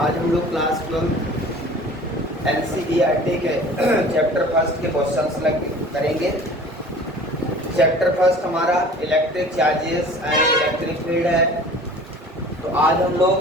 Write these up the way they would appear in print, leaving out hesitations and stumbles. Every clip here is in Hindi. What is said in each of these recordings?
आज हम लोग क्लास 12 एनसीईआरटी के चैप्टर फर्स्ट के क्वेश्चंस करेंगे। चैप्टर फर्स्ट हमारा electric charges and electric field है। तो आज हम लोग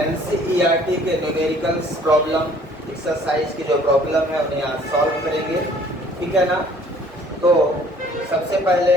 एनसीईआरटी के न्यूमेरिकल्स प्रॉब्लम एक्सरसाइज की जो प्रॉब्लम है उन्हें आज सॉल्व करेंगे, ठीक है ना। तो सबसे पहले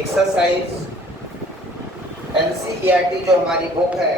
एक्सरसाइज एनसीईआरटी जो हमारी बुक है,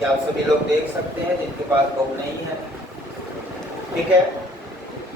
ये आप सभी लोग देख सकते हैं जिनके पास बुक नहीं है, ठीक है।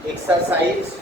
एक्सरसाइज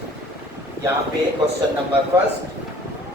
यहाँ पे क्वेश्चन नंबर फर्स्ट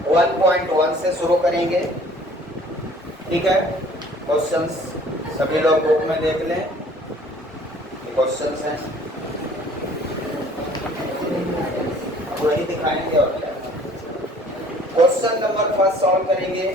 1.1 से शुरू करेंगे, ठीक है। क्वेश्चंस सभी लोग बुक में देख लें, ये क्वेश्चंस हैं, वही दिखाएंगे और क्या। क्वेश्चन नंबर फर्स्ट सॉल्व करेंगे।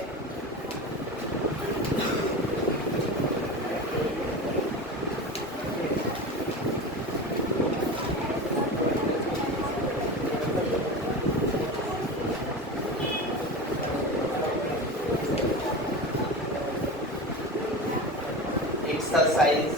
Exercise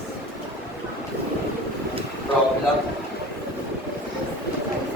problem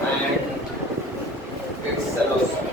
and it's solution.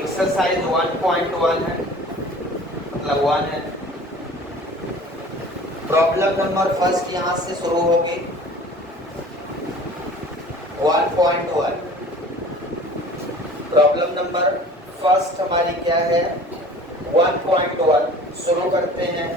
Exercise 1.1 है, मतलब 1 है। प्रॉब्लम नंबर फर्स्ट यहां से शुरू होगी 1.1। प्रॉब्लम नंबर फर्स्ट हमारी क्या है 1.1। शुरू करते हैं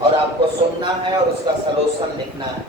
और आपको सुनना है और उसका सलूशन लिखना है,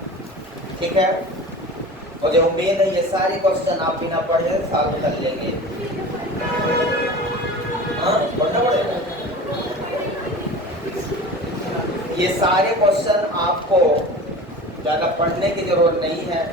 ठीक है। मुझे उम्मीद है ये सारे क्वेश्चन आप बिना पढ़े सॉल्व कर लेंगे। हाँ, पढ़ना पड़ेगा। ये सारे क्वेश्चन आपको ज़्यादा पढ़ने की जरूरत नहीं है,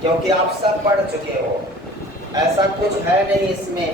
क्योंकि आप सब पढ़ चुके हो। ऐसा कुछ है नहीं इसमें।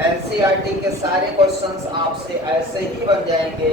एनसीईआरटी के सारे क्वेश्चंस आपसे ऐसे ही बन जाएंगे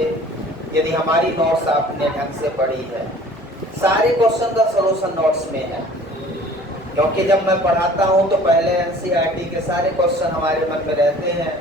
यदि हमारी नोट्स आपने ढंग से पढ़ी है। सारे क्वेश्चन का सलूशन नोट्स में है, क्योंकि जब मैं पढ़ाता हूं तो पहले एनसीईआरटी के सारे क्वेश्चन हमारे मन में रहते हैं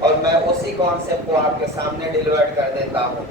और मैं उसी कॉन्सेप्ट को आपके सामने डिलीवर कर देता हूं।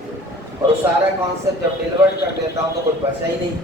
और सारा कॉन्सेप्ट जब डिलीवर कर देता हूं तो कुछ बचा ही नहीं।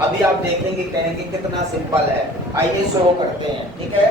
अभी आप देखेंगे, कहेंगे कितना सिंपल है। आइए शुरू करते हैं, ठीक है।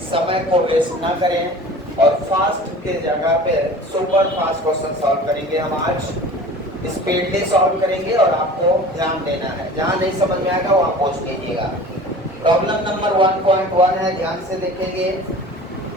समय को वेस्ट ना करें और फास्ट के जगह पे सुपर फास्ट क्वेश्चन सॉल्व करेंगे हम आज। स्पीडली सॉल्व करेंगे और आपको ध्यान देना है, जहां नहीं समझ में आएगा वहां पूछ लीजिएगा। प्रॉब्लम नंबर 1.1 है, ध्यान से देखेंगे।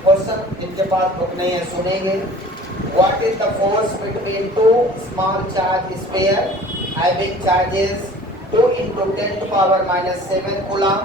क्वेश्चन जिनके पास बुक नहीं है सुनेंगे। What is the force between two small charge sphere having charges 2 × 10⁻⁷ coulomb.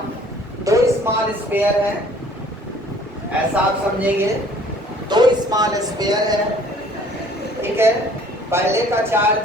दो स्मॉल स्फीयर है, ऐसा आप समझेंगे। दो स्मॉल स्फीयर है, ठीक है। पहले का चार्ज,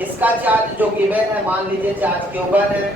इसका चार्ज जो गिवन है, मान लीजिए चार्ज Q1 है,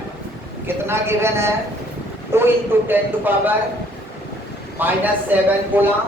कितना गिवन है 2 × 10⁻⁷ कूलम।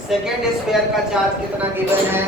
सेकेंड स्फीयर का चार्ज कितना गिवन है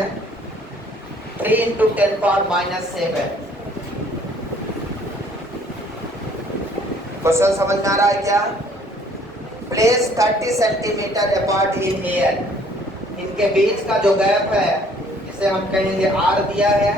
3 × 10⁻⁷। क्वेश्चन समझ में आ रहा है क्या? Place 30 centimetre apart in air. इनके बीच का जो गैप है इसे हम कहेंगे R दिया है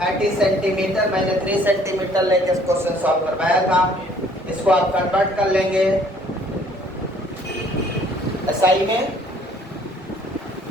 30 सेंटीमीटर। मैंने 3 सेंटीमीटर लेके इस क्वेश्चन सॉल्व करवाया था। इसको आप कन्वर्ट कर लेंगे SI में।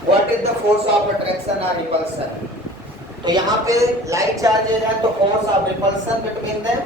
What is the force of attraction और रिपल्सन। तो यहाँ पे लाइट चार्जेज है तो force of repulsion between them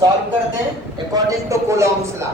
solve कर दें अकॉर्डिंग टू कूलॉम्स लॉ।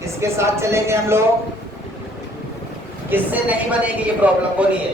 किसके साथ चलेंगे हम लोग, किससे नहीं बनेगी ये प्रॉब्लम, बोलिए।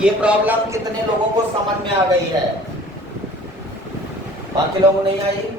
ये प्रॉब्लम कितने लोगों को समझ में आ गई है? बाकी लोगों को नहीं आई?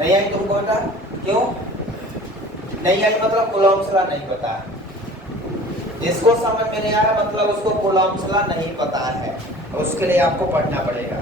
नहीं आई तुमको बेटा? क्यों नहीं आई? मतलब कूलॉम्स लॉ नहीं पता। जिसको समझ में नहीं आ रहा मतलब उसको कूलॉम्स लॉ नहीं पता है, उसके लिए आपको पढ़ना पड़ेगा।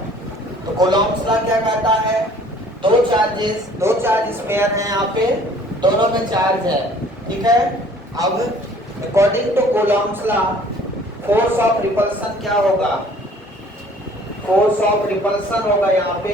तो कूलॉम्स लॉ क्या कहता है, दो चार्ज स्फीयर हैं यहाँ पे, दोनों में चार्ज है, ठीक है। अब according to Coulomb's law force of repulsion क्या होगा, फोर्स ऑफ रिपल्सन होगा यहाँ पे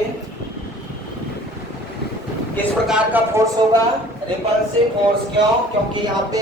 किस प्रकार का फोर्स होगा? Repulsive force. क्यों? क्योंकि यहाँ पे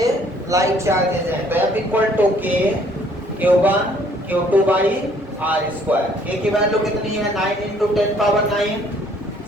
लाइट चार्जेज है। तो F इक्वल टू के Q1 Q2 by R square. के की वैल्यू कितनी है? 9 इंटू 10 पावर 9।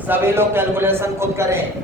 सभी लोग कैलकुलेशन खुद करें।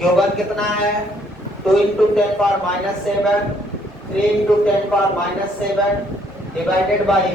Q1 कितना है? 2 into 10 power minus 7, 3 into 10 power minus 7 divided by,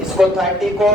इसको 30 को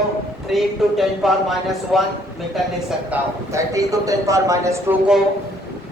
3 इंटू 10 पावर माइनस 1 मीटर लिख सकता हूँ। 30 इंटू 10 पावर माइनस 2 को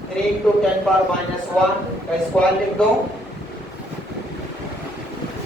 3 इंटू 10 पावर माइनस 1 का स्क्वायर लिख दो।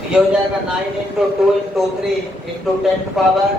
ये हो जाएगा 9 इंटू 2 इंटू 3 इंटू 10 पावर,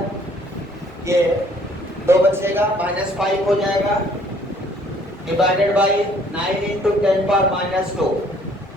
ये 2 बचेगा, माइनस 5 हो जाएगा divided by 9 into 10 power minus 2।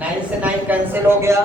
9 से 9 कैंसिल हो गया,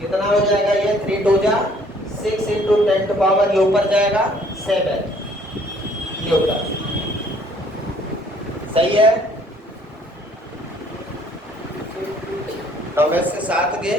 कितना हो जाएगा ये? 3 2 जा 6 इंटू 10 पावर, ये ऊपर जाएगा 7 न्यूटन। सही है? 9 में से 7 गए,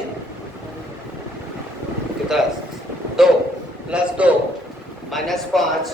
कितना? 2 प्लस 2 माइनस 5,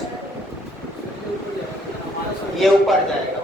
ये ऊपर जाएगा,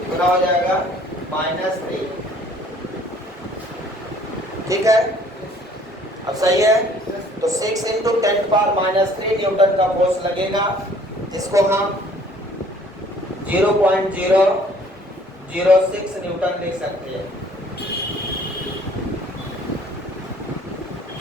कितना हो जाएगा? -3। ठीक है, अब सही है? तो 6 इंटू 10 पावर माइनस 3 न्यूटन का फोर्स लगेगा, जिसको हम 0.006 न्यूटन लिख सकते हैं।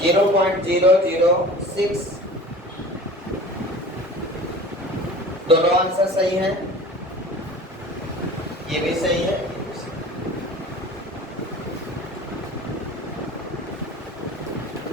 0.006। दोनों आंसर सही हैं, ये भी सही है।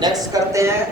नेक्स्ट करते हैं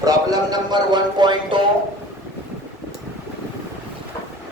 problem number 1.2।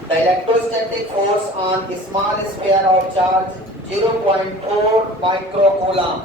The electrostatic force on small sphere of charge 0.4 microcoulomb।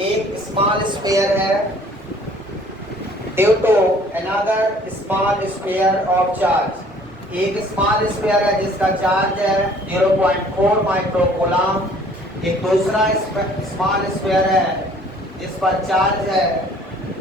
एक स्मॉल स्फीयर है, due to another small sphere of charge. एक स्मॉल स्फीयर है जिसका चार्ज है 0.4 माइक्रोकूलम्ब। एक दूसरा स्मॉल स्फीयर है जिस पर चार्ज है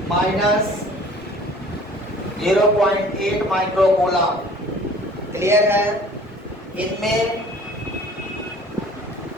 -0.8 माइक्रोकूलम्ब। क्लियर है? इनमें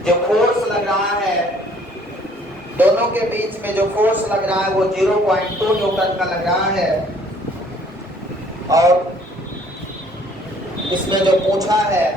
जो फोर्स लग रहा है, दोनों के बीच में जो फोर्स लग रहा है वो 0.2 न्यूटन का लग रहा है। और इसमें जो पूछा है,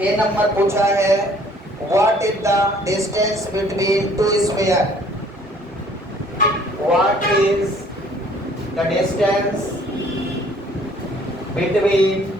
ए नंबर पूछा है, what is the distance between two sphere. What is the distance between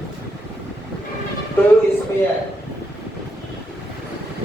two sphere.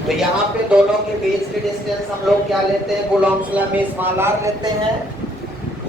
तो यहाँ पे दोनों के बीच की डिस्टेंस हम लोग क्या लेते हैं? कूलॉम्ब्स लॉ में स्मॉल r लेते हैं।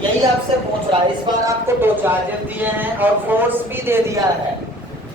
यही आपसे पूछ रहा है। इस बार आपको 2 चार्जेस दिए हैं और फोर्स भी दे दिया है।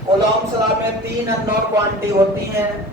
कूलॉम्ब्स लॉ में 3 अननोन क्वांटिटी होती हैं।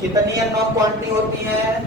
कितनी अननोन क्वांटिटी होती हैं?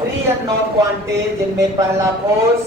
3 अननोन क्वांटिटी, जिनमें पहला फोर्स,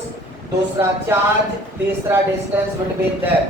दूसरा चार्ज, तीसरा डिस्टेंस बिटवीन देम।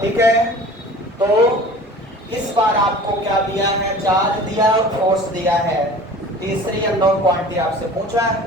ठीक है, तो इस बार आपको क्या दिया है? चार्ज दिया और फोर्स दिया है। तीसरी अननोन क्वांटिटी आपसे पूछा है,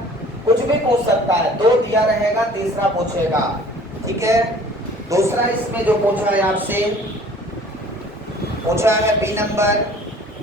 कुछ भी पूछ सकता है। 2 दिया रहेगा, तीसरा पूछेगा। ठीक है, दूसरा इसमें जो पूछा है आपसे, पूछा है B number,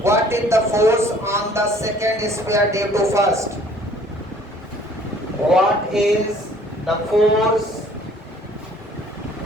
what is the force on the second sphere due to first. What is the force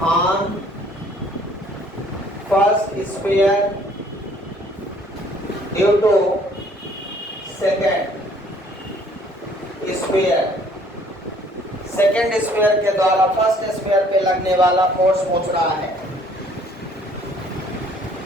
on first sphere due to second sphere. Second sphere के द्वारा फर्स्ट स्फीयर पे लगने वाला फोर्स पूछ रहा है।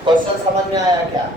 क्वेश्चन समझ में आया क्या?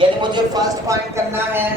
यानी मुझे फर्स्ट फाइंड करना है,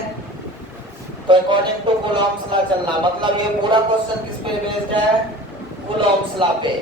तो अकॉर्डिंग टू कूलॉम्ब्स लॉ चलना। मतलब ये पूरा क्वेश्चन किस पे बेस्ड है? कूलॉम्ब्स लॉ पे।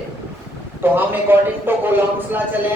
तो हम अकॉर्डिंग टू कूलॉम्ब्स लॉ चले।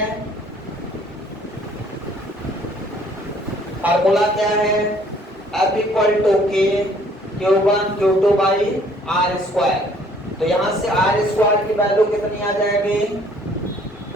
फार्मूला क्या है? F इक्वल टू के Q1 Q2 by R square. तो यहाँ से आर स्क्वायर की वैल्यू कितनी आ जाएगी?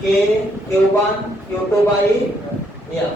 K Q1 Q2 by F.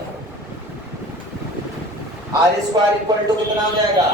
R square equal to कितना हो जाएगा?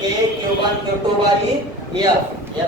K Q1 Q2 by F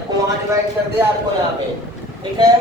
को वहां डिवाइड कर दिया, R को यहाँ पे, ठीक है।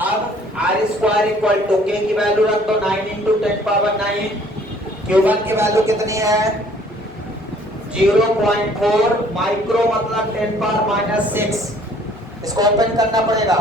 अब R square equal to K की वैल्यू रख दो 9 इंटू 10 पावर 9, Q1 की वैल्यू कितनी है 0.4 माइक्रो मतलब 10 पावर माइनस 6, इसको ओपन करना पड़ेगा,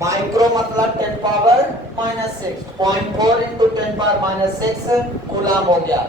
माइक्रो मतलब 10 power minus 6, 0.4 into 10 power minus 6 coulomb हो गया,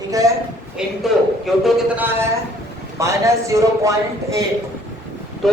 ठीक है। इंटू Q2 कितना है माइनस 0.8, तो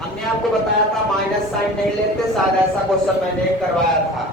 हमने आपको बताया था माइनस साइन नहीं लेते, शायद ऐसा क्वेश्चन मैंने करवाया था,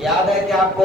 याद है क्या आपको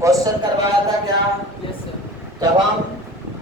क्वेश्चन करवाया था क्या? Yes sir. जब हम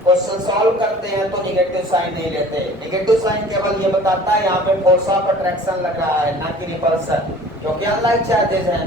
क्वेश्चन सॉल्व करते हैं तो निगेटिव साइन नहीं लेते, निगेटिव साइन केवल ये बताता है यहाँ पे फोर्स ऑफ अट्रैक्शन लग रहा है ना कि रिपल्सन, क्योंकि अनलाइक चार्जेस हैं।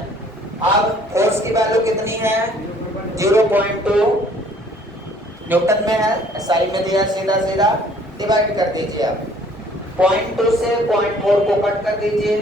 अब फोर्स की वैल्यू कितनी है 0.2 न्यूटन में है, एसआई में दिया, सीधा सीधा डिवाइड कर दीजिए। आप 0.2 से 0.4 को कट कर दीजिए,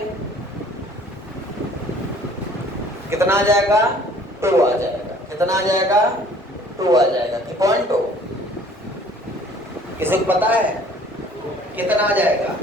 कितना आ जाएगा 2 आ जाएगा, कितना आ जाएगा 2 आ जाएगा कि 0.2, किसी को पता है कितना आ जाएगा?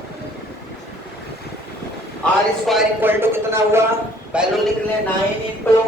R स्क्वायर इक्वल टू कितना हुआ, वैल्यू लिख ले 9 इंटू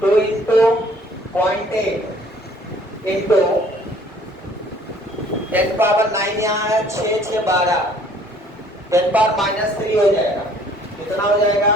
2 इंटू 0.8 इंटू 10 पावर 9 यहाँ है 6 6 12, 10 पावर माइनस 3 हो जाएगा, कितना हो जाएगा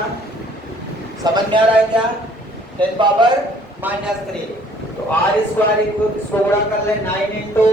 समझ में आ रहा है क्या? 10 पावर माइनस 3, तो R स्क्वायर इसको गुणा कर ले 9 इंटू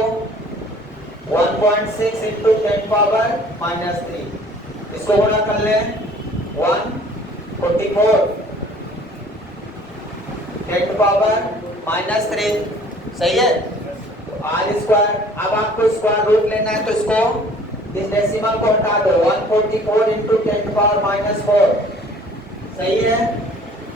1.6 इंटू 10 पावर माइनस 3, इसको गुणा कर ले 144 10 पावर माइनस 3, सही है। तो R स्क्वायर, अब आपको स्क्वायर रूट लेना है तो इसको इस डेसिमल को हटा दो, 144 इंटू 10 पावर माइनस 4, सही है।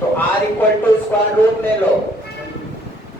तो R equal to square root ले लो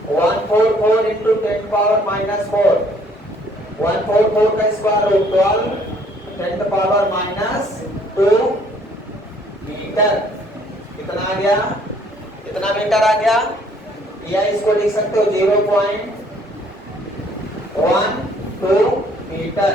144 इंटू 10 पावर माइनस 4, 144 का square root 12 10 power minus 2 metre, कितना आ गया, कितना मीटर आ गया, या इसको लिख सकते हो 0.12 मीटर,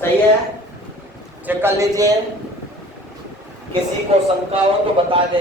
सही है। चेक कर लीजिए, किसी को शंका हो तो बता दे।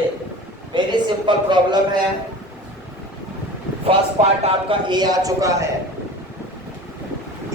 वेरी सिंपल प्रॉब्लम है, फर्स्ट पार्ट आपका ए आ चुका है,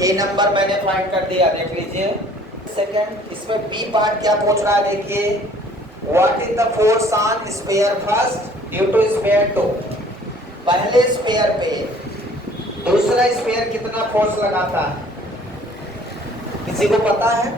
ए नंबर मैंने फाइंड कर दिया, देख लीजिए। सेकंड, इसमें बी पार्ट क्या पूछ रहा है, देखिए, what is the force on sphere first due to sphere 2, पहले स्फीयर पे दूसरा स्फीयर कितना फोर्स लगाता है, किसी को पता है?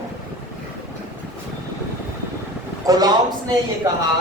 कूलॉम्स ने ये कहा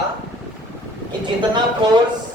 कि जितना फोर्स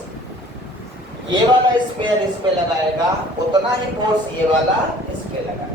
ये वाला स्फीयर इस पे लगाएगा उतना ही फोर्स ये वाला इस पे लगाएगा।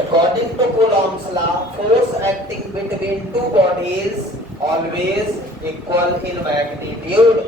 According to Coulomb's law, force acting between two bodies always equal in magnitude.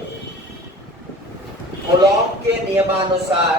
Coulomb के नियमानुसार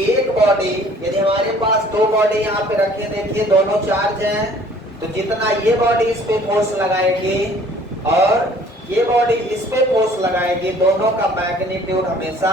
एक बॉडी, यदि हमारे पास दो बॉडी यहाँ पे रखे, देखिए दोनों चार्ज हैं, तो जितना ये बॉडी इस पे फोर्स लगाएगी और ये बॉडी इस पे फोर्स लगाएगी, दोनों का मैग्नीट्यूड हमेशा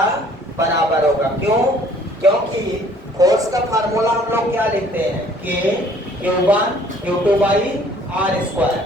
बराबर होगा। क्यों? क्योंकि फोर्स का फार्मूला हम लोग क्या लिखते हैं, K Q1 Q2 by R square.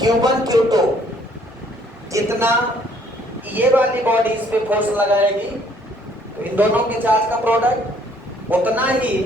Q1 Q2 जितना ये वाली बॉडी इस पे फोर्स लगाएगी, तो इन दोनों के चार्ज का प्रोडक्ट, उतना ही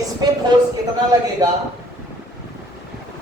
इस पे फोर्स कितना लगेगा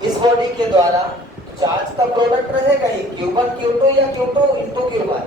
इस बॉडी के द्वारा, तो चार्ज का प्रोडक्ट रहेगा ही Q1 Q2 या Q2 into Q1,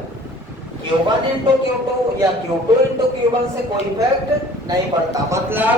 Q1 into Q2 या Q2 इंटू Q1 से कोई इफेक्ट नहीं पड़ता। मतलब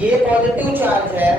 ये पॉजिटिव चार्ज है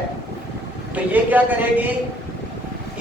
तो ये क्या करेगी,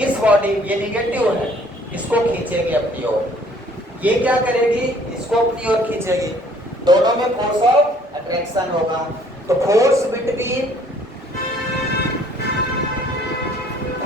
इस बॉडी, ये निगेटिव है, इसको खींचेगी अपनी ओर, ये क्या करेगी, इसको अपनी ओर खींचेगी, दोनों में फोर्स ऑफ अट्रैक्शन होगा। तो force between,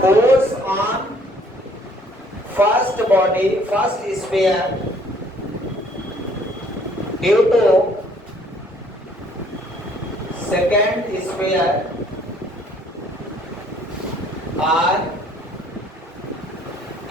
force on first body, first sphere due to second sphere are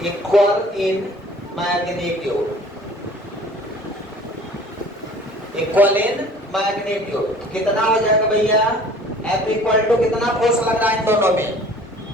equal in magnitude, equal in magnitude. कितना हो जाएगा भैया, F इक्वल टू कितना फोर्स लग रहा है इन दोनों में,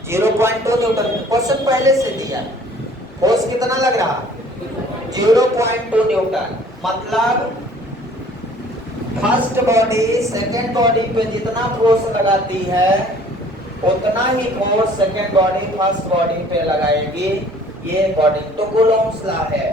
0.2 न्यूटन। क्वेश्चन पहले से दिया, फोर्स कितना लग रहा, 0.2 न्यूटन। मतलब फर्स्ट बॉडी सेकेंड बॉडी पे जितना फोर्स लगाती है उतना ही force second body first body पे लगाएगी। ये अकॉर्डिंग टू कूलॉम्स लॉ है।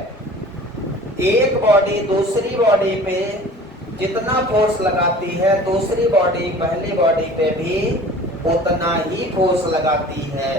एक बॉडी दूसरी बॉडी पे जितना फोर्स लगाती है दूसरी बॉडी पहली बॉडी पे भी उतना ही फोर्स लगाती है।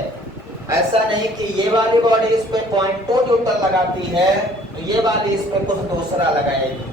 ऐसा नहीं कि ये वाली बॉडी इस पे 0.2 न्यूटन लगाती है तो ये वाली इस पे कुछ दूसरा लगाएगी।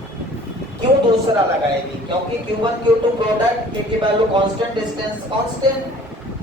क्यों दूसरा लगाएगी, क्योंकि Q1 Q2 प्रोडक्ट के की वैल्यू कांस्टेंट, डिस्टेंस कांस्टेंट,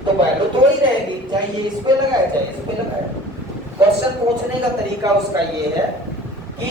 तो वैल्यू तो वही रहेगी, चाहे ये इस पे लगाए चाहे इस पे लगाए। क्वेश्चन पूछने का तरीका उसका ये है कि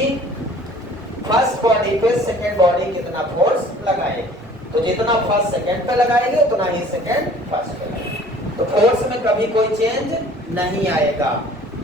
फर्स्ट बॉडी पे सेकेंड बॉडी कितना फोर्स लगाएगी, तो जितना फर्स्ट सेकेंड पे लगाएगी उतना ही सेकेंड फर्स्ट पे लगाएगी। तो फोर्स में कभी कोई चेंज नहीं आएगा,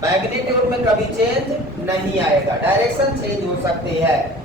मैग्नीट्यूड में कभी चेंज नहीं आएगा। डायरेक्शन चेंज हो सकती है,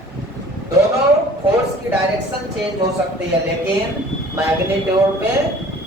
दोनों फोर्स की डायरेक्शन चेंज हो सकती है, लेकिन मैग्नीट्यूड में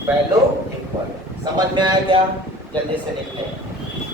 वैल्यू इक्वल। समझ में आया क्या, जल्दी से लिख लें,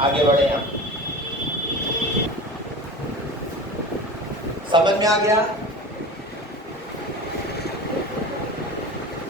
आगे बढ़े हम। समझ में आ गया।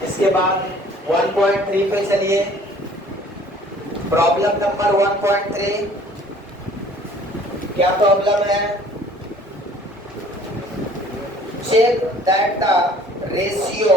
इसके बाद 1.3 पे चलिए। प्रॉब्लम नंबर 1.3 क्या प्रॉब्लम है, check that the ratio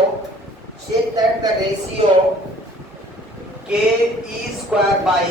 k e square by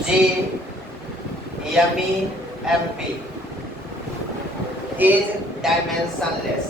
g me mp is dimensionless।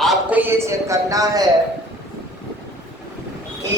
आपको ये चेक करना है कि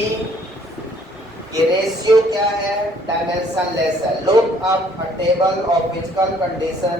ये रेशियो क्या है, डायमेंशनलेस है। Look up a table of physical condition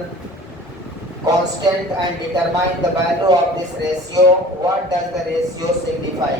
constant and determine the value of this ratio, what does the ratio signify.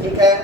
ठीक है,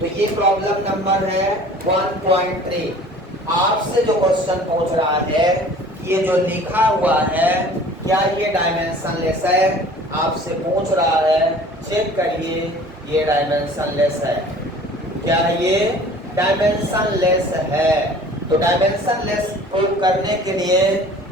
तो ये प्रॉब्लम नंबर है 1.3। आपसे जो क्वेश्चन पूछ रहा है, ये जो लिखा हुआ है क्या ये डायमेंशनलेस है, आपसे पूछ रहा है, चेक करिए ये डायमेंशनलेस है। क्या ये डायमेंशनलेस है? तो डायमेंशनलेस प्रूव करने के लिए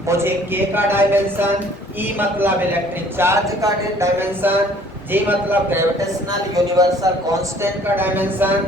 मुझे k का डायमेंशन, E मतलब इलेक्ट्रिक चार्ज का डायमेंशन, G मतलब ग्रेविटेशनल यूनिवर्सल कांस्टेंट का dimension,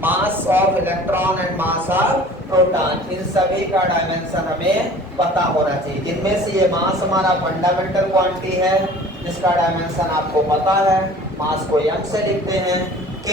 mass of electron and mass of proton, इन सभी का डायमेंशन हमें पता होना चाहिए। जिनमें से ये मास हमारा फंडामेंटल क्वांटिटी है जिसका डायमेंशन आपको पता है, मास को m से लिखते हैं। k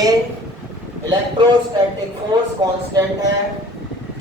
इलेक्ट्रोस्टैटिक फोर्स कांस्टेंट है,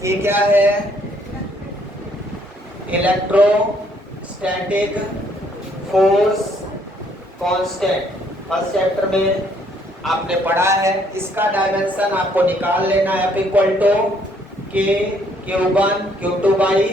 कि क्या है, electrostatic force constant. First chapter में आपने पढ़ा है, इसका डायमेंशन आपको निकाल लेना है, F equal to k Q1 Q2 by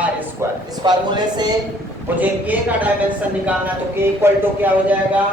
R square. इस फार्मूले से मुझे k का डायमेंशन निकालना है, तो k इक्वल टू क्या हो जाएगा,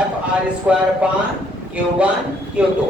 F R square upon Q1 Q2।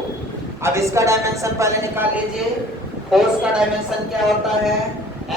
अब इसका डायमेंशन पहले निकाल लीजिए। फोर्स का डायमेंशन क्या होता है,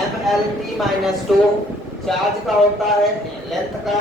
mLT माइनस 2, चार्ज का होता है लेंथ का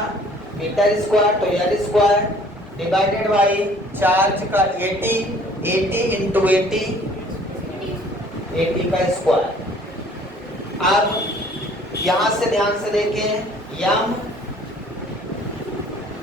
मीटर स्क्वायर, तो L square divided by charge का 80 इंटू 80 का स्क्वायर। अब यहां से ध्यान से देखें, m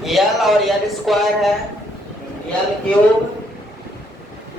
एल और एल स्क्वायर है, एल क्यूब,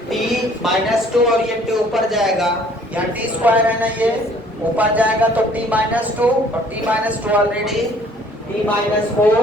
t माइनस 2 और ये t ऊपर जाएगा, यहाँ t स्क्वायर है ना, ये ऊपर जाएगा तो t माइनस 2 और t minus 2 already, t minus 4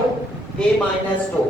a minus 2।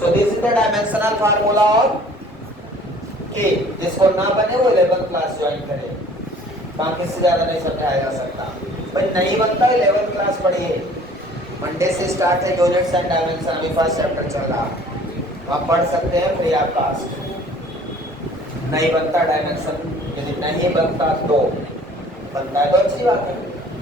So this is the dimensional formula of k। जिसको ना बने वो 11th क्लास ज्वाइन करे, बाकी से ज्यादा नहीं समझाया जा सकता। भाई नहीं बनता 11th क्लास पढ़िए, मंडे से स्टार्ट है यूनिट्स एंड डायमेंशन, अभी फर्स्ट चैप्टर चल रहा, आप पढ़ सकते हैं फ्री ऑफ कॉस्ट। नहीं बनता डायमेंशन, यदि नहीं बनता तो बनता है तो अच्छी बात है।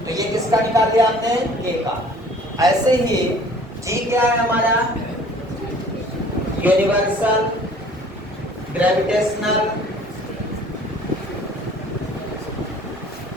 तो ये किसका निकाल दिया आपने, k का। ऐसे ही g क्या है हमारा, यूनिवर्सल ग्रेविटेशनल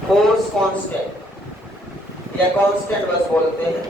फोर्स कांस्टेंट। या कांस्टेंट बस बोलते हैं।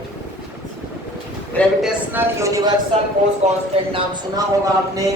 ग्रेविटेशनल यूनिवर्सल फोर्स कांस्टेंट नाम सुना होगा आपने।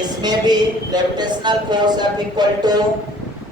इसमें भी gravitational force F equal to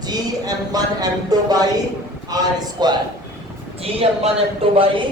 G m1 m2 by R square, G m1 m2 by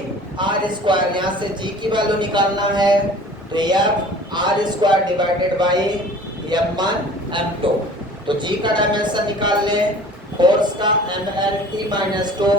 R square. यहाँ से जी की वैल्यू निकालना है तो F R square divided by m1 m2। तो जी का डायमेंशन निकाल लें, फोर्स का mlt माइनस 2,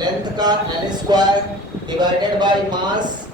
लेंथ का l square divided by mass,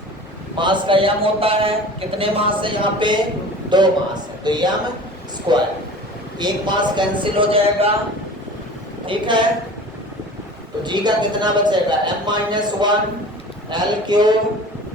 mass का m होता है, कितने मास है यहाँ पे 2 मास है तो m स्क्वायर, एक मास कैंसिल हो जाएगा, ठीक है। तो g का कितना बचेगा m minus 1 l cube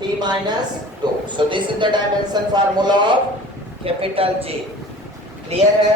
t minus 2। So this is the dimension formula of capital G। Clear है?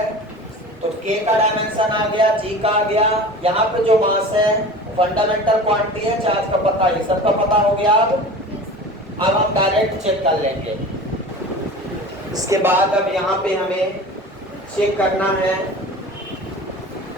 तो k का डायमेंशन आ गया, g का आ गया। यहाँ पे जो मास है फंडामेंटल क्वांटिटी है, चार्ज का पता है, सबका पता हो गया। अब हम डायरेक्ट चेक कर लेंगे। इसके बाद अब यहाँ पे हमें चेक करना है,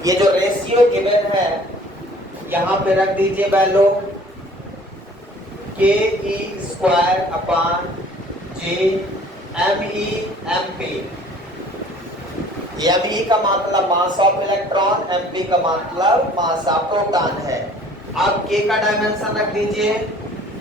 ये जो रेशियो गिवन है यहाँ पे रख दीजिए value K E square upon G M E M P. M E का मतलब mass of electron, M P का मतलब मास ऑफ प्रोटॉन है। अब के का डायमेंशन रख दीजिए,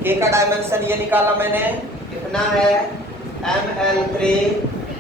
के का डायमेंशन ये निकाला मैंने, कितना है ml3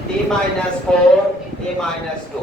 t minus 4 t minus 2।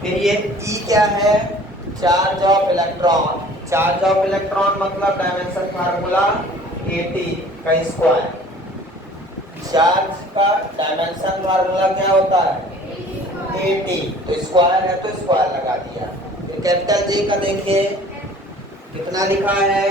फिर ये E क्या है, charge of electron, charge of electron मतलब डायमेंशन फार्मूला AT का स्क्वायर, चार्ज का डायमेंशन फार्मूला क्या होता है AT, तो स्क्वायर है तो स्क्वायर लगा दिया। फिर कैपिटल J का देखिए कितना लिखा है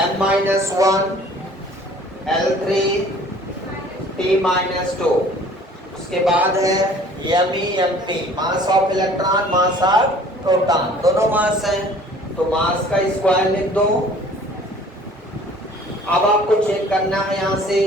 m minus 1 L3 t minus 2। उसके बाद है me mt, mass of electron mass of proton, दोनों मास हैं तो मास का स्क्वायर लिख दो। अब आपको चेक करना है, यहाँ से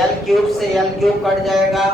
L क्यूब से L क्यूब कट जाएगा,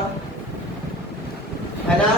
है ना।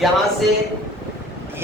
यहाँ से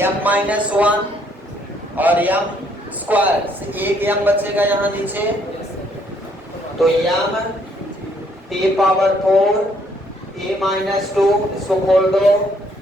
m माइनस 1 और m स्क्वायर से एक m बचेगा यहाँ नीचे, तो m t power 4 a minus 2, इसको खोल दो,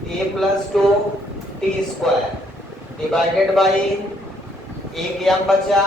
a plus 2 t square divided by एक m बचा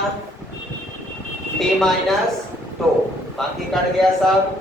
t माइनस 2, बाकी कट गया सब।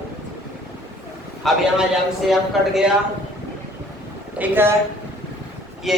अब यहाँ m से m कट गया, ठीक है। ये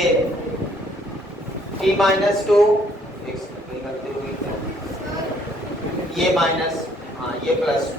t माइनस 2, ये माइनस, हाँ ये प्लस,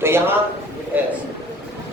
तो यहाँ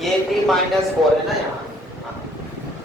ये t माइनस 4 है ना, यहाँ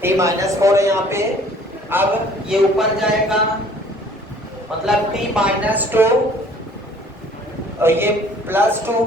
t माइनस 4 है यहाँ पे। अब ये ऊपर जाएगा मतलब t माइनस 2 और ये प्लस 2,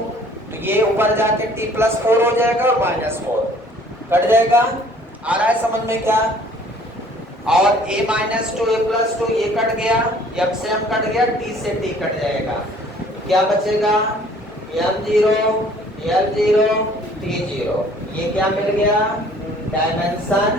तो ये ऊपर जाके t प्लस 4 हो जाएगा और माइनस 4 कट जाएगा। आ रहा है समझ में क्या? और a माइनस 2 a प्लस 2 ये कट गया, m से m कट गया, t से t कट जाएगा, क्या बचेगा m0 l0 t0। ये क्या मिल गया डायमेंशन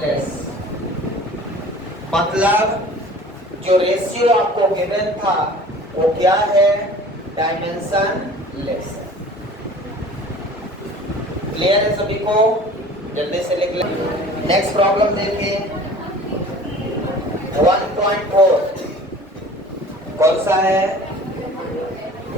लेस, मतलब जो रेशियो आपको गिवन था वो क्या है डायमेंशन लेस। क्लियर है सभी को? जल्दी से लिख लें। नेक्स्ट प्रॉब्लम देखें 1.4, कौन सा है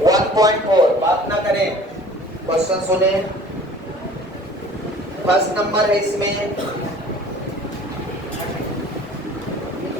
1.4, बात ना करें, क्वेश्चन सुने। फर्स्ट नंबर है इसमें,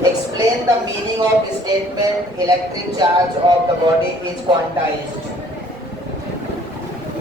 explain the meaning of statement electric charge of the body is quantized.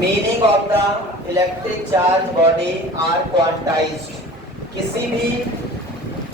Meaning of the electric charge body are quantized. किसी भी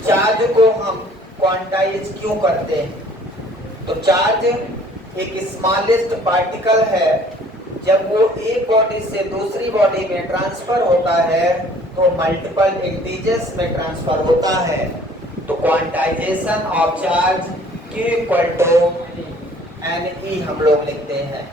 चार्ज को हम क्वांटाइज क्यों करते हैं? तो चार्ज एक स्मॉलेस्ट पार्टिकल है, जब वो एक बॉडी से दूसरी बॉडी में ट्रांसफर होता है तो मल्टीपल इंटीजर्स में ट्रांसफर होता है। तो quantization of charge Q equal to NE हम लोग लिखते हैं।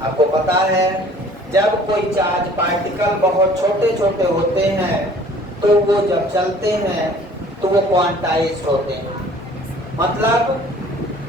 आपको पता है जब कोई चार्ज पार्टिकल बहुत छोटे छोटे होते हैं तो वो जब चलते हैं तो वो क्वांटाइज्ड होते हैं। मतलब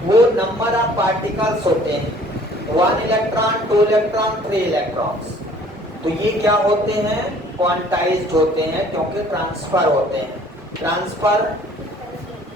वो नंबर ऑफ पार्टिकल्स होते हैं, 1 इलेक्ट्रॉन, 2 इलेक्ट्रॉन, 3 इलेक्ट्रॉन्स। तो ये क्या होते हैं, क्वांटाइज्ड होते हैं, क्योंकि ट्रांसफर होते हैं। Transfer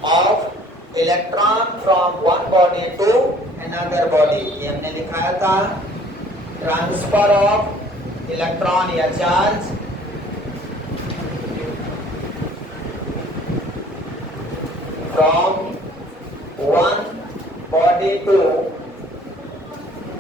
of electron from one body to another body, ये हमने लिखाया था। ट्रांसफर ऑफ इलेक्ट्रॉन या charge from one body to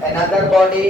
another body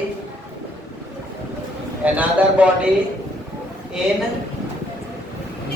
in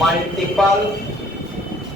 multiple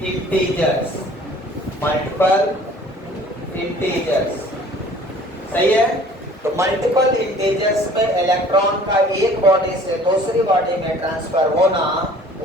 integers, सही है। तो मल्टीपल इंटीजर्स में इलेक्ट्रॉन का एक बॉडी से दूसरी बॉडी में ट्रांसफर होना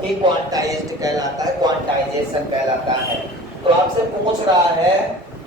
ही क्वांटाइज्ड कहलाता है, क्वांटाइजेशन कहलाता है। तो आपसे पूछ रहा है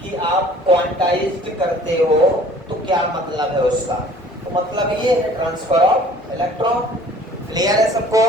कि आप क्वांटाइज्ड करते हो तो क्या मतलब है उसका, तो मतलब ये है ट्रांसफर ऑफ इलेक्ट्रॉन। क्लियर है सबको?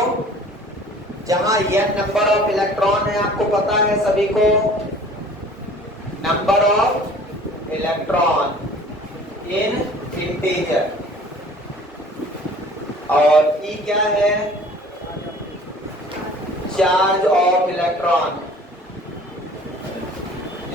जहां n नंबर ऑफ इलेक्ट्रॉन है, आपको पता है सभी को, number of electron in integer, और E क्या है, चार्ज ऑफ इलेक्ट्रॉन,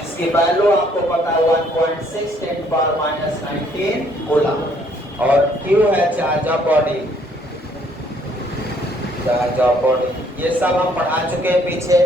इसकी वैल्यू आपको पता है 1.6 × 10⁻⁹ कूलम, और Q है चार्ज ऑफ बॉडी, ये सब हम पढ़ा चुके हैं पीछे,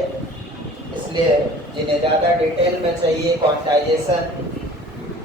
इसलिए जिन्हें ज्यादा डिटेल में चाहिए क्वांटाइजेशन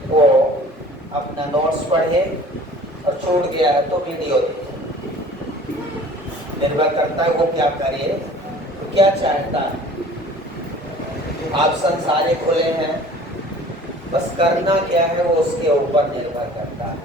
वो अपना नोट्स पढ़े, और छूट गया है तो वीडियो देखिए। निर्भर करता है वो क्या करे, तो क्या चाहता है। ऑप्शन सारे खुले हैं, बस करना क्या है वो उसके ऊपर निर्भर करता है।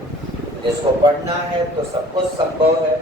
जिसको पढ़ना है तो सब कुछ संभव है,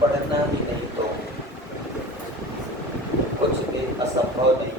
पढ़ना ही नहीं तो कुछ भी असंभव नहीं।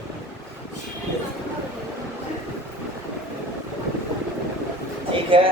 ठीक है,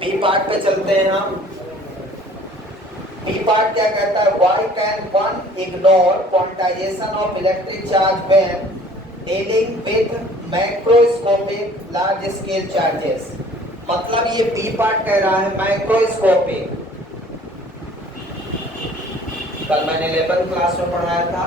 बी पार्ट पे चलते हैं हम। बी पार्ट क्या कहता है, why can one ignore quantization of electric charge when dealing with macroscopic large scale charges. मतलब ये बी पार्ट कह रहा है माइक्रोस्कोपिक, कल मैंने 11th क्लास में पढ़ाया था,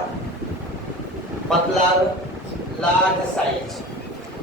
मतलब लार्ज साइज।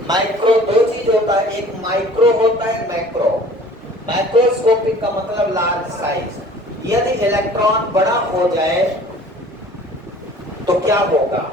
माइक्रो दो चीज होता है, एक माइक्रो होता है, मैक्रो। माइक्रोस्कोपिक का मतलब लार्ज साइज। यदि इलेक्ट्रॉन बड़ा हो जाए तो क्या होगा,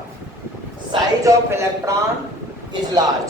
size of electron is large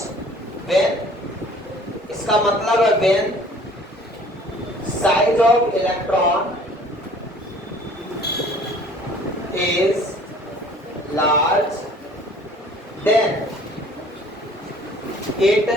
when, इसका मतलब है when size of electron is large, then it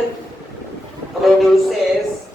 produces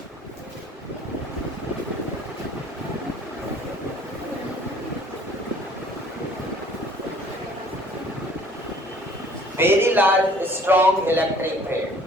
very large strong electric field.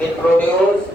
It produces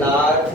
large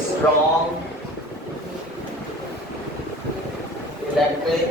strong electric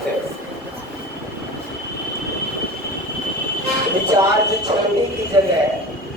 field. Charge छोटी की जगह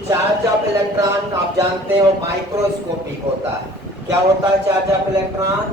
चार्ज ऑफ इलेक्ट्रॉन आप जानते हो माइक्रोस्कोपिक होता है। क्या होता है चार्ज ऑफ इलेक्ट्रॉन?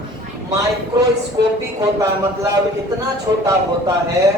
माइक्रोस्कोपिक होता है, मतलब इतना छोटा होता है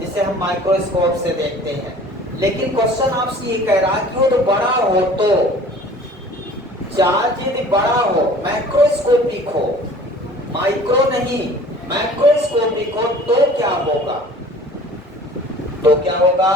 जिसे हम माइक्रोस्कोप से देखते हैं। लेकिन क्वेश्चन आपसे ये कह रहा है कि वो तो बड़ा हो, तो चार्ज यदि बड़ा हो, मैक्रोस्कोपिक हो, माइक्रो नहीं मैक्रोस्कोपिक हो, तो क्या होगा? तो क्या होगा?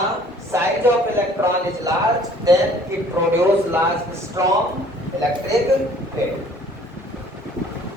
Size of electron is large, then it produce large strong electric field.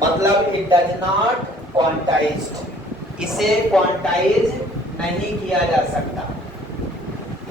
मतलब इट डज नॉट क्वांटाइज्ड, इसे क्वांटाइज नहीं किया जा सकता।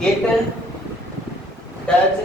It does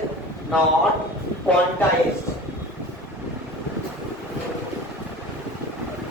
not quantized,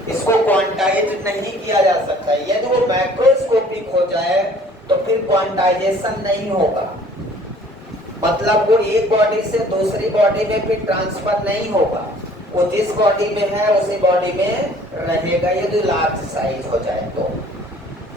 इसको क्वांटाइज नहीं किया जा सकता। यदि वो मैक्रोस्कोपिक हो जाए तो फिर क्वांटाइजेशन नहीं होगा, मतलब वो एक बॉडी से दूसरी बॉडी में फिर ट्रांसफर नहीं होगा, वो जिस बॉडी में है उसी बॉडी में रहेगा, यदि लार्ज साइज हो जाए तो।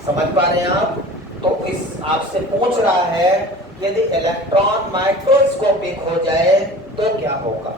समझ पा रहे हैं आप? तो इस आपसे पूछ रहा है यदि इलेक्ट्रॉन माइक्रोस्कोपिक हो जाए तो क्या होगा।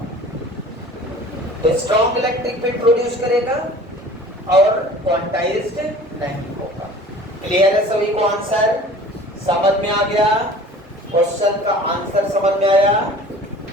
तो स्ट्रॉन्ग इलेक्ट्रिक फील्ड प्रोड्यूस करेगा और क्वांटाइज्ड नहीं होगा। क्लियर है सभी को? आंसर समझ में आ गया? क्वेश्चन का आंसर समझ में आया?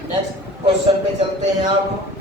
नेक्स्ट क्वेश्चन पे चलते हैं अब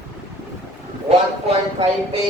1.5 पे।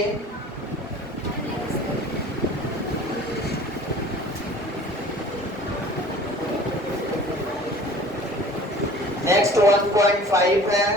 नेक्स्ट 1.5 है।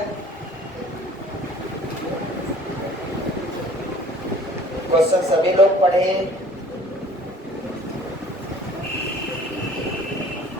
क्वेश्चन सभी लोग पढ़े,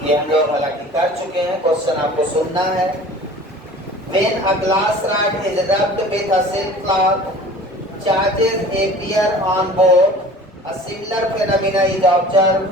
ये हम लोग हालांकि कर चुके हैं, क्वेश्चन आपको सुनना है। When a glass rod is rubbed with a silk cloth, charges appear on board. A similar phenomena is observed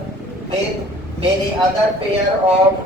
with many other pair of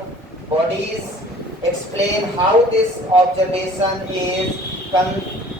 bodies. Explain how this observation is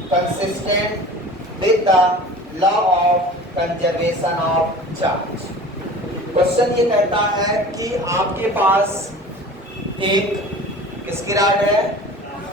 consistent with the law of conservation of charge. Question ये कहता है कि आपके पास एक किसकी रॉड है?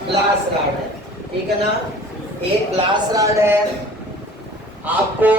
ग्लास रॉड है, ठीक है ना? एक ग्लास रॉड है, आपको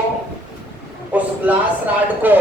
उस ग्लास रॉड को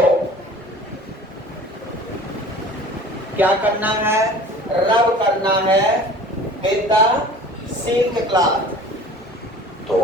क्या करना है? रब करना है विद द सिल्क क्लॉथ। तो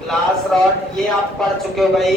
ग्लास रॉड ये आप पढ़ चुके हो भाई,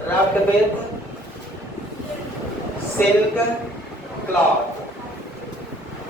रब्ड विद सिल्क क्लॉथ।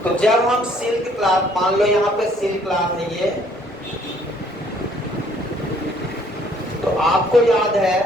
तो जब हम सिल्क क्लॉथ, मान लो यहाँ पे सिल्क क्लॉथ है ये, तो आपको याद है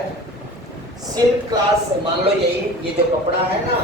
सिल्क क्लॉथ से, मान लो यही ये जो कपड़ा है ना,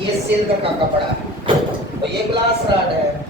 ये सिल्क का कपड़ा है, तो ये ग्लास रॉड है,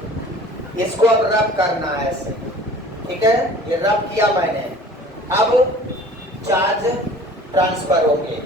इसको अब रब करना है ऐसे, ठीक है? ये रब किया मैंने, अब चार्ज ट्रांसफर होंगे।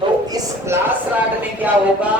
तो इस ग्लास रॉड में क्या होगा?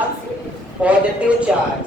Positive charge.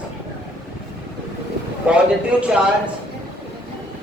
पॉजिटिव चार्ज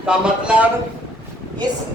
का मतलब इस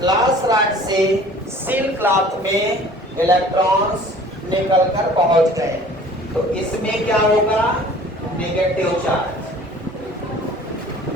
ग्लास रॉड से सिल्क क्लॉथ में इलेक्ट्रॉन्स निकलकर पहुंच गए, तो इसमें क्या होगा? Negative charge.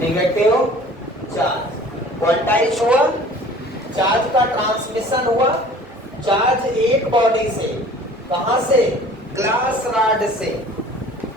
Negative charge quantize हुआ, चार्ज का ट्रांसमिशन हुआ। चार्ज एक बॉडी से, कहां से? ग्लास रॉड से।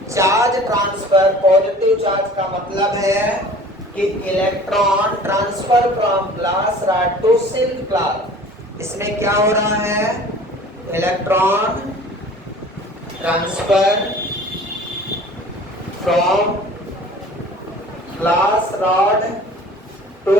चार्ज ट्रांसफर, पॉजिटिव चार्ज का मतलब है कि electron transfer from glass rod to silk cloth. इसमें क्या हो रहा है? Electron transfer from glass rod to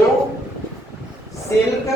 silk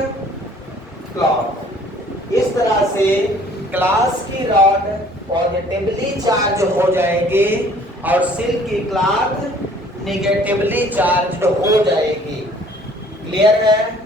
cloth. इस तरह से ग्लास की रॉड पॉजिटिवली चार्ज हो जाएगी और सिल्क की क्लॉथ निगेटिवली चार्ज हो जाएगी। क्लियर है?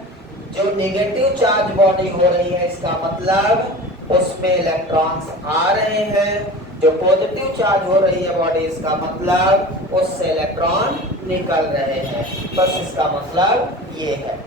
जो नेगेटिव चार्ज बॉडी हो रही है, इसका मतलब उसमें इलेक्ट्रॉन्स आ रहे हैं। जो पॉजिटिव चार्ज हो रही है बॉडी, इसका मतलब उससे इलेक्ट्रॉन निकल रहे हैं। बस इसका मतलब ये है।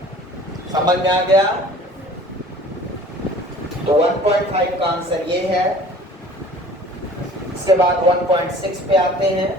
समझ में आ गया? तो 1.5 का आंसर ये है। इसके बाद 1.6 पे आते हैं।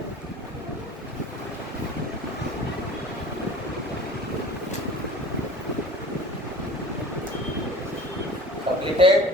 कंप्लीटेड।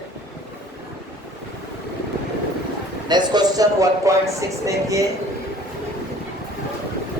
नेक्स्ट क्वेश्चन 1.6 देखिए।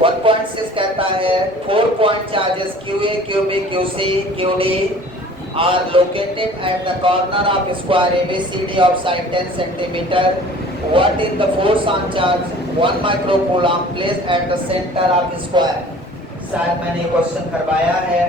1.6 कहता है 4 point charges QA, QB, QC, QD are located at the corner of square ABCD of side 10 centimeter. What is the force on charge 1 microcoulomb placed at the center of square? शायद मैंने क्वेश्चन करवाया है।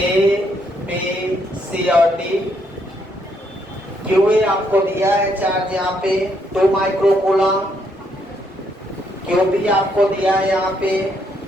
A, B, C और D। QA आपको दिया है चार्ज यहाँ पे 2 माइक्रोकूलम। QB आपको दिया है यहाँ पे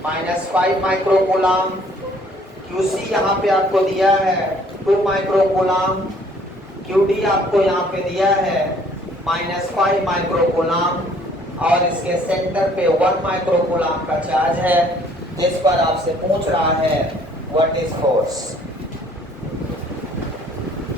-5 माइक्रोकूलम। QC यहाँ पे आपको दिया है 2 माइक्रोकूलम। QD आपको यहाँ पे दिया है -5 माइक्रोकूलम। और इसके सेंटर पे 1 माइक्रो कूलम का चार्ज है, जिस पर आपसे पूछ रहा है व्हाट इज फोर्स।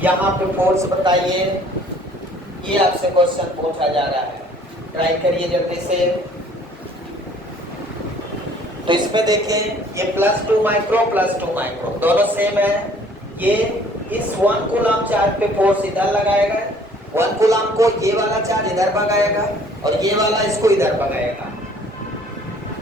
यहाँ पे फोर्स बताइए, ये आपसे क्वेश्चन पूछा जा रहा है। ट्राई करिए जल्दी से। तो इसमें देखें, ये +2 माइक्रो +2 माइक्रो दोनों सेम है। ये इस 1 कूलम चार्ज पे फोर्स इधर लगाएगा, 1 कूलम को ये वाला चार्ज इधर भगाएगा और ये वाला इसको इधर भगाएगा।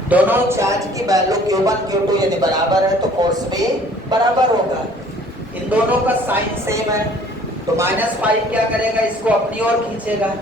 दोनों चार्ज की वैल्यू Q1 Q2 यदि बराबर है तो फोर्स भी बराबर होगा। इन दोनों का साइन सेम है, तो -5 क्या करेगा, इसको अपनी ओर खींचेगा,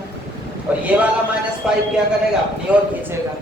और ये वाला -5 क्या करेगा, अपनी ओर खींचेगा।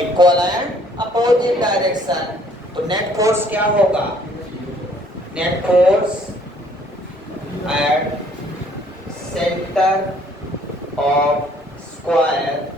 Equal and opposite direction. तो नेट फोर्स क्या होगा, net force at centre of square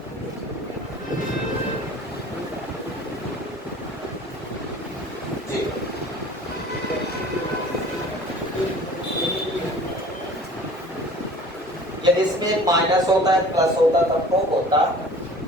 यदि इसमें माइनस होता है प्लस होता तब तो होता,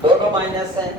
दोनों माइनस है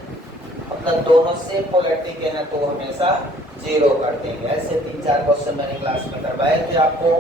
मतलब दोनों से पोलैरिटी के हैं तो हमेशा 0 कर देंगे। ऐसे 3-4 क्वेश्चन मैंने क्लास में करवाए थे, आपको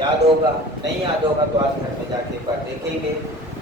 याद होगा। नहीं याद होगा तो आज घर में जाके एक बार देखेंगे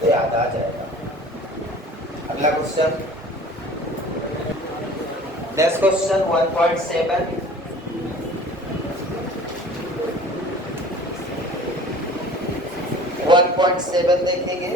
तो याद आ जाएगा। अगला क्वेश्चन, नेक्स्ट क्वेश्चन 1.7। देखेंगे।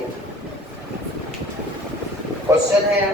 क्वेश्चन है,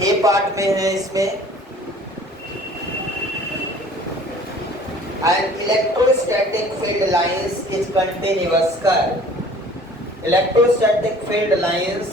ए पार्ट में है, इसमें an electrostatic field lines is continuous curve. Electrostatic field lines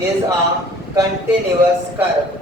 is a continuous curve.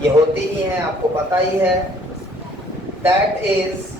ये होती ही है, आपको पता ही है। That is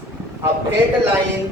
a filled line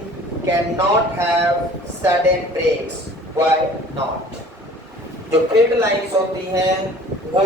cannot have sudden breaks. Why not? जो फील्ड लाइंस होती हैं वो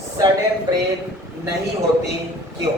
सडन ब्रेक नहीं होती, क्यों?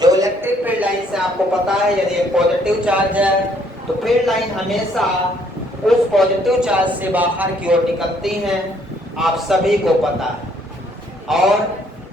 जो इलेक्ट्रिक फील्ड लाइंस है आपको पता है, यदि एक पॉजिटिव चार्ज है तो फील्ड लाइन हमेशा उस पॉजिटिव चार्ज से बाहर की ओर निकलती हैं, आप सभी को पता है। और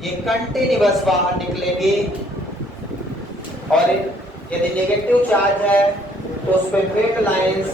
ये कंटिन्यूअस बाहर निकलेगी, और यदि नेगेटिव चार्ज है तो उस पे फील्ड लाइंस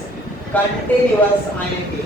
कंटिन्यूअस आएंगी।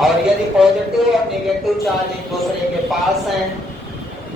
और यदि पॉजिटिव और नेगेटिव चार्ज एक दूसरे के पास हैं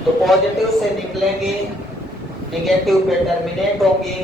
तो पॉजिटिव से निकलेंगी, नेगेटिव पे टर्मिनेट होंगी।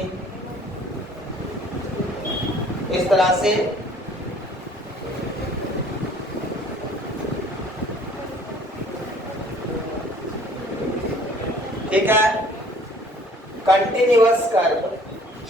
इस तरह से ठीक है। कंटिन्यूअस कर्व,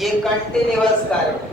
ये continuous curve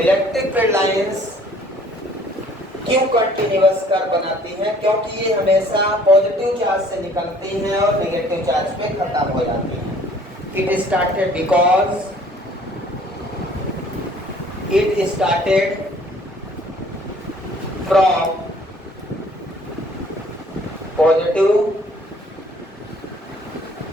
electric field lines क्यों कंटिन्यूअस कर्व बनाती हैं? क्योंकि ये हमेशा पॉजिटिव चार्ज से निकलती हैं और नेगेटिव चार्ज पे खत्म हो जाती हैं। It started because it started from positive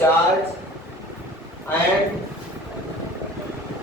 charge and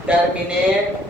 terminate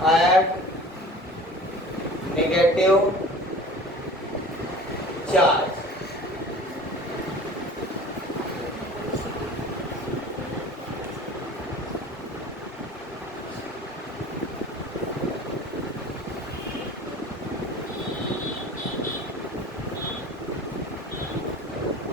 at negative charge।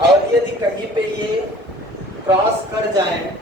और यदि कहीं पे ये क्रॉस कर जाए,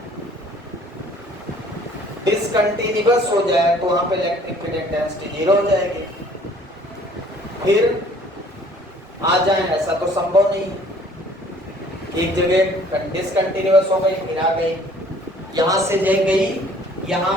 डिसकंटिन्यूअस हो जाए, तो वहां पे इलेक्ट्रिक फील्ड इंटेंसिटी 0 हो जाएगी। फिर आ जाए, ऐसा तो संभव नहीं। एक जगह डिसकंटिन्यूअस हो गई, फिर आ गई, यहां से गई, यहां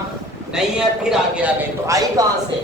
नहीं है, फिर आगे आ गई, तो आई कहां से?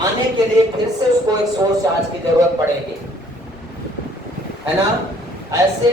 आने के लिए फिर से उसको एक सोर्स चार्ज की जरूरत पड़ेगी, है ना? ऐसे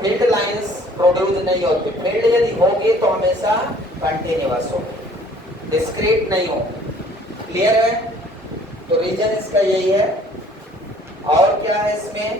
फील्ड लाइंस प्रोड्यूस नहीं होती। फील्ड यदि होगी तो हमेशा कंटिन्यूअस होगी, डिस्क्रीट नहीं होगी। क्लियर है? तो रीजन इसका यही है और क्या है इसमें,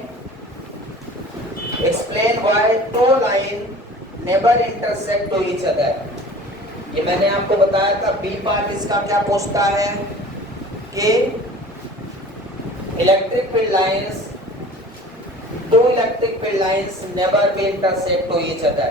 explain why two line never intersect to each other. ये मैंने आपको बताया था। बी पार्ट इसका क्या पूछता है कि electric field lines, two electric field lines never be intersect to each other.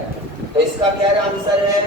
तो इसका क्या आंसर है,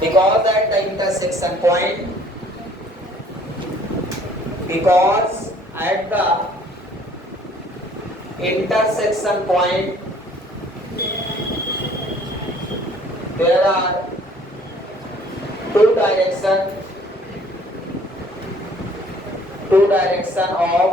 because at the intersection point, because at the intersection point there are two direction of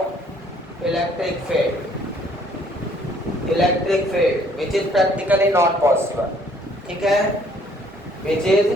electric field which is practically not possible, ठीक है, which is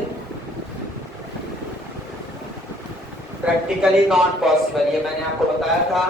practically not possible। ये मैंने आपको बताया था,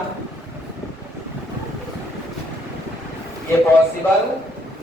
ये पॉसिबल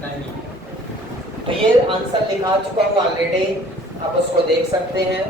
नहीं। तो ये आंसर लिखा चुका हूँ ऑलरेडी, आप उसको देख सकते हैं।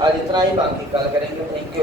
आज इतना ही, बाकी कल करेंगे। Thank you.